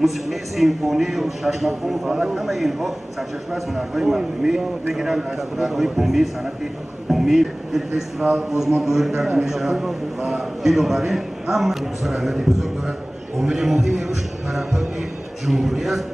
موسیقی سیمفونی و شش مفهوم فلک همه اینها سرچشمه از هنرهای مردمی میگیرند، از هنرهای بومی، صنعت بومی. این فستیوال بازمان دایر کرده میشه و بنابراین هم اهمیت بزرگ دارد. عامل مهمی روش ترقی جمهوری است.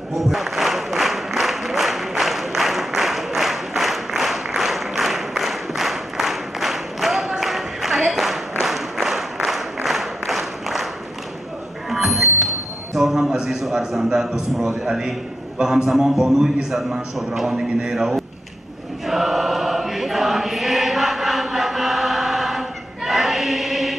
هم عزیز و ارزنده دوست مراد علی و همزمان بانوی عزتمند شادروان نگینه رو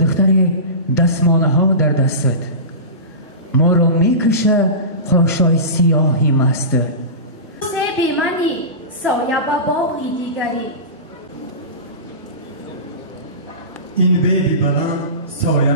دختر دستمانه ها در دستت ما رو میکشه خاشای سیاهی مسته بی منی سایه با باقی دیگری این بیبی بلند سایه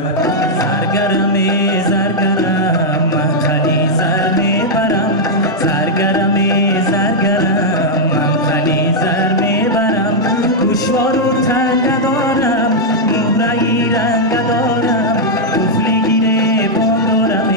زرگرمی زرگرم من خلی زر میبرم زرگرمی زرگرم من خلی زر میبرم گوشوار و تنگ دارم مهرهی رنگ دارم قفلی گیره بان دارم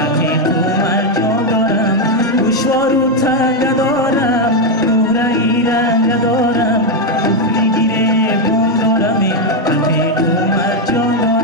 حقی تو مرجان دارم گوشوار و تنگ دارم مهرهی رنگ دارم قفلی گیره بان دارم حقی تو مرجان دارم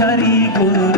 Kari guru